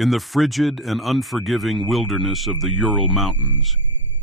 In the frigid and unforgiving wilderness of the Ural Mountains,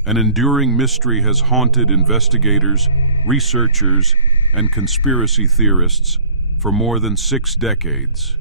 an enduring mystery has haunted investigators, researchers, and conspiracy theorists for more than 6 decades.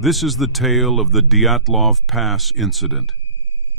This is the tale of the Dyatlov Pass Incident,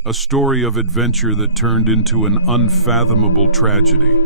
a story of adventure that turned into an unfathomable tragedy,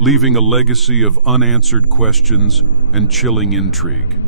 leaving a legacy of unanswered questions and chilling intrigue.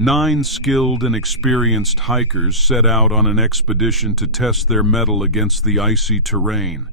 9 skilled and experienced hikers set out on an expedition to test their mettle against the icy terrain.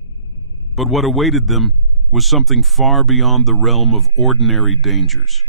But what awaited them was something far beyond the realm of ordinary dangers.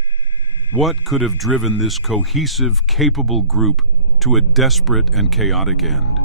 What could have driven this cohesive, capable group to a desperate and chaotic end?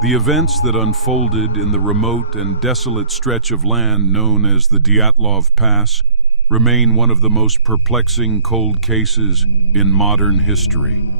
The events that unfolded in the remote and desolate stretch of land known as the Dyatlov Pass remain one of the most perplexing cold cases in modern history.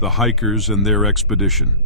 The hikers and their expedition.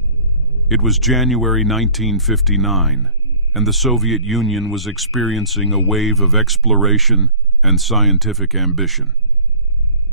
It was January 1959, and the Soviet Union was experiencing a wave of exploration and scientific ambition.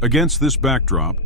Against this backdrop,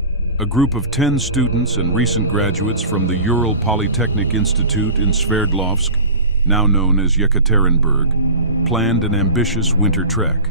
a group of 10 students and recent graduates from the Ural Polytechnic Institute in Sverdlovsk, now known as Yekaterinburg, planned an ambitious winter trek.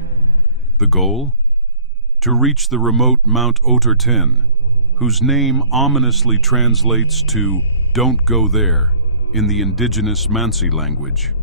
The goal? To reach the remote Mount Oterten, whose name ominously translates to "Don't go there" in the indigenous Mansi language.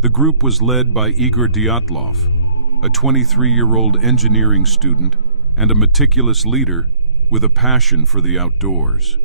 The group was led by Igor Dyatlov, a 23-year-old engineering student and a meticulous leader with a passion for the outdoors.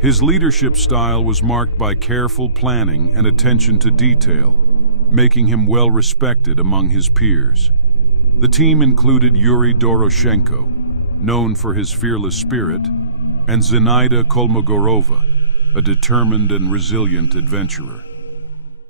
His leadership style was marked by careful planning and attention to detail, making him well respected among his peers. The team included Yuri Doroshenko, known for his fearless spirit, and Zinaida Kolmogorova, a determined and resilient adventurer.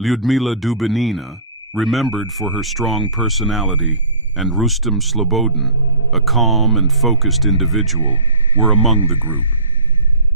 Lyudmila Dubinina, remembered for her strong personality, and Rustem Slobodin, a calm and focused individual, were among the group.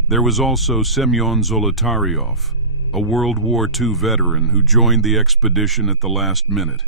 There was also Semyon Zolotaryov, a World War II veteran who joined the expedition at the last minute,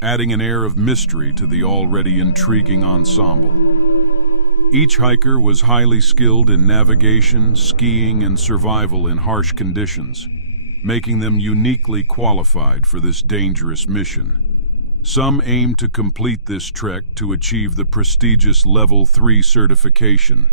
adding an air of mystery to the already intriguing ensemble. Each hiker was highly skilled in navigation, skiing, and survival in harsh conditions, making them uniquely qualified for this dangerous mission. Some aimed to complete this trek to achieve the prestigious Level 3 certification,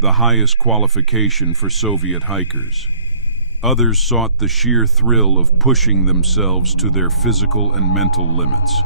the highest qualification for Soviet hikers. Others sought the sheer thrill of pushing themselves to their physical and mental limits.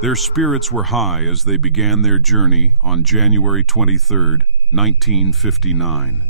Their spirits were high as they began their journey on January 23, 1959.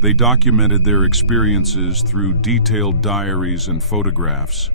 They documented their experiences through detailed diaries and photographs,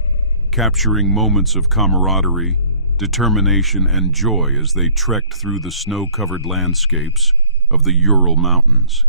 capturing moments of camaraderie, determination, and joy as they trekked through the snow-covered landscapes of the Ural Mountains.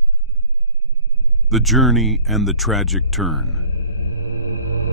The journey and the tragic turn.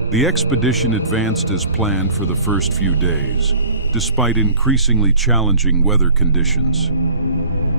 The expedition advanced as planned for the first few days, despite increasingly challenging weather conditions.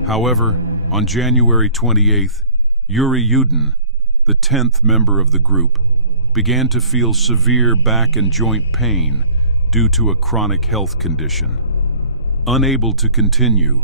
However, on January 28th, Yuri Yudin, the 10th member of the group, began to feel severe back and joint pain due to a chronic health condition. Unable to continue,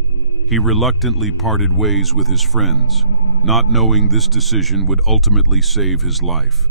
he reluctantly parted ways with his friends, not knowing this decision would ultimately save his life.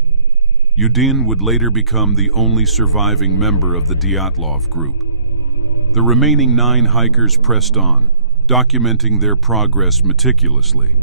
Yudin would later become the only surviving member of the Dyatlov group. The remaining 9 hikers pressed on, documenting their progress meticulously.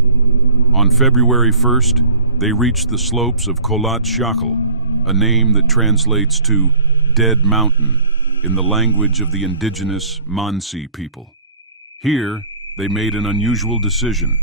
On February 1st, they reached the slopes of Kholat Shakhl, a name that translates to "Dead Mountain" in the language of the indigenous Mansi people. Here, they made an unusual decision.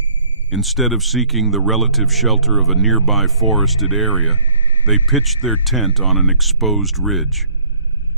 Instead of seeking the relative shelter of a nearby forested area, they pitched their tent on an exposed ridge.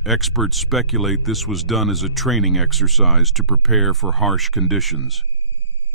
Experts speculate this was done as a training exercise to prepare for harsh conditions.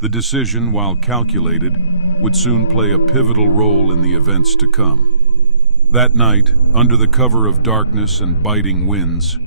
The decision, while calculated, would soon play a pivotal role in the events to come. That night, under the cover of darkness and biting winds,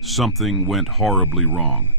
something went horribly wrong.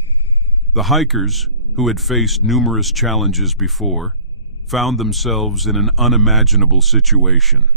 The hikers, who had faced numerous challenges before, found themselves in an unimaginable situation.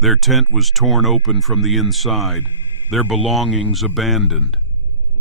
Their tent was torn open from the inside, their belongings abandoned.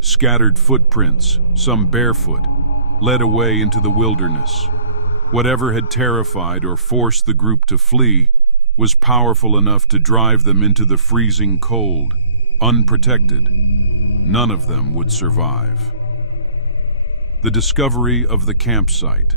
Scattered footprints, some barefoot, led away into the wilderness. Whatever had terrified or forced the group to flee was powerful enough to drive them into the freezing cold, unprotected. None of them would survive. The discovery of the campsite.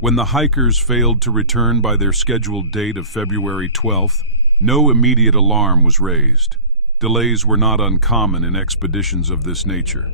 When the hikers failed to return by their scheduled date of February 12th, no immediate alarm was raised. Delays were not uncommon in expeditions of this nature.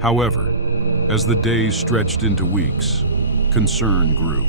However, as the days stretched into weeks, concern grew.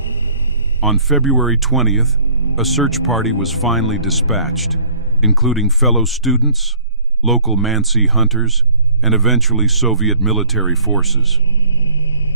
On February 20th, a search party was finally dispatched, including fellow students, local Mansi hunters, and eventually Soviet military forces.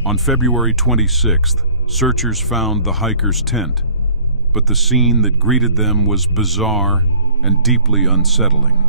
On February 26th, searchers found the hikers' tent, but the scene that greeted them was bizarre and deeply unsettling.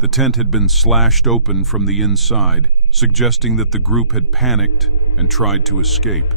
The tent had been slashed open from the inside, suggesting that the group had panicked and tried to escape.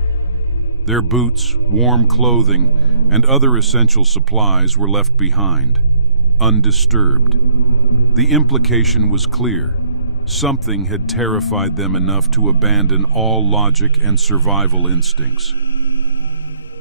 Their boots, warm clothing, and other essential supplies were left behind, undisturbed. The implication was clear. Something had terrified them enough to abandon all logic and survival instincts.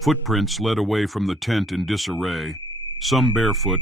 Footprints led away from the tent in disarray, some barefoot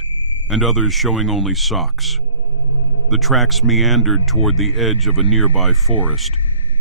and others showing only socks. The tracks meandered toward the edge of a nearby forest,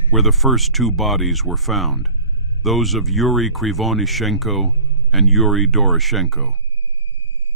where the first two bodies were found, those of Yuri Krivonishenko and Yuri Doroshenko.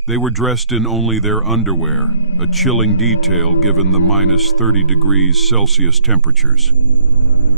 They were dressed in only their underwear, a chilling detail given the -30 degrees Celsius temperatures.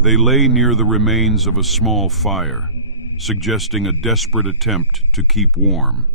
They lay near the remains of a small fire, suggesting a desperate attempt to keep warm.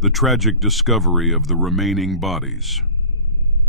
The tragic discovery of the remaining bodies.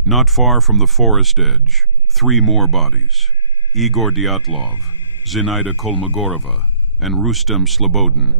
Not far from the forest edge, 3 more bodies, Igor Dyatlov, Zinaida Kolmogorova, and Rustem Slobodin,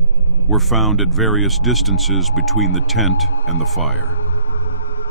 were found at various distances between the tent and the fire.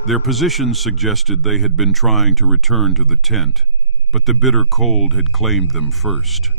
Their positions suggested they had been trying to return to the tent, but the bitter cold had claimed them first.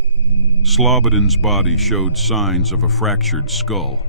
Slobodin's body showed signs of a fractured skull,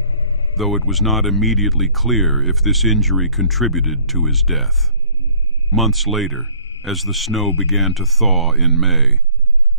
though it was not immediately clear if this injury contributed to his death. Months later, as the snow began to thaw in May,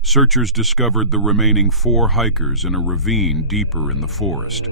searchers discovered the remaining 4 hikers in a ravine deeper in the forest.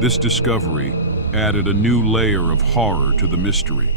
This discovery added a new layer of horror to the mystery.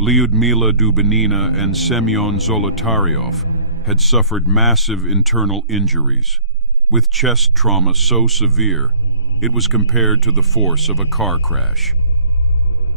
Lyudmila Dubinina and Semyon Zolotaryov had suffered massive internal injuries, with chest trauma so severe it was compared to the force of a car crash.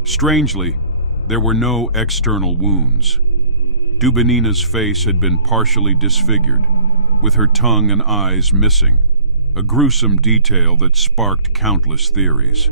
Strangely, there were no external wounds. Dubinina's face had been partially disfigured, with her tongue and eyes missing, a gruesome detail that sparked countless theories.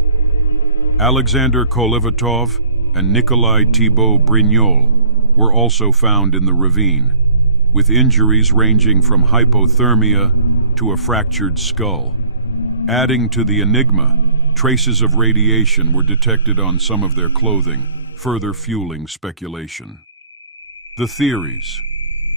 Alexander Kolivatov and Nikolai Thibault Brignol were also found in the ravine, with injuries ranging from hypothermia to a fractured skull. Adding to the enigma, traces of radiation were detected on some of their clothing, further fueling speculation. The theories: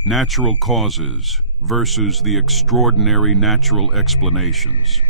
natural causes versus the extraordinary natural explanations.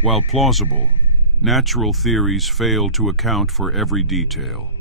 While plausible, natural theories fail to account for every detail.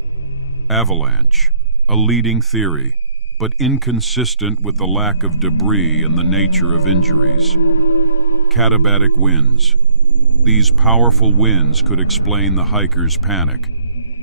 Avalanche, a leading theory, but inconsistent with the lack of debris and the nature of injuries. Katabatic winds. These powerful winds could explain the hikers' panic,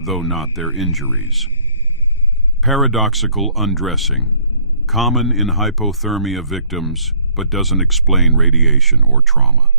though not their injuries. Paradoxical undressing, common in hypothermia victims, but doesn't explain radiation or trauma.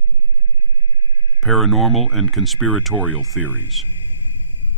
Paranormal and conspiratorial theories.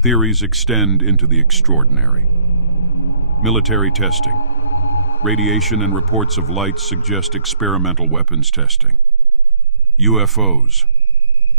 Theories extend into the extraordinary. Military testing. Radiation and reports of light suggest experimental weapons testing. UFOs.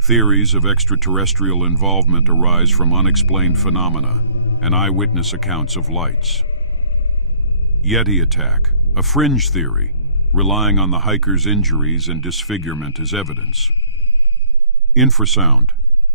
Theories of extraterrestrial involvement arise from unexplained phenomena and eyewitness accounts of lights. Yeti attack, a fringe theory, relying on the hikers' injuries and disfigurement as evidence. Infrasound,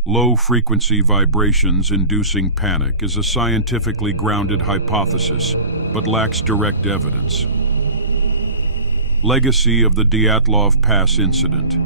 low-frequency vibrations inducing panic, is a scientifically grounded hypothesis, but lacks direct evidence. Legacy of the Dyatlov Pass Incident.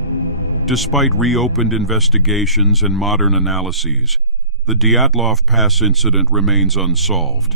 Despite reopened investigations and modern analyses, the Dyatlov Pass Incident remains unsolved.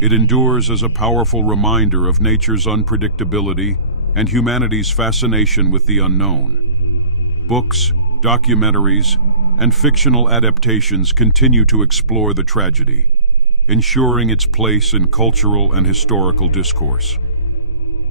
It endures as a powerful reminder of nature's unpredictability and humanity's fascination with the unknown. Books, documentaries, and fictional adaptations continue to explore the tragedy, ensuring its place in cultural and historical discourse.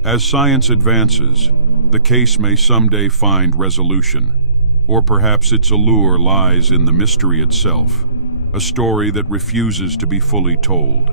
As science advances, the case may someday find resolution, or perhaps its allure lies in the mystery itself, a story that refuses to be fully told.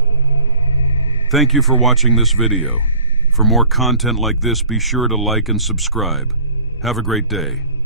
Thank you for watching this video. For more content like this, be sure to like and subscribe. Have a great day.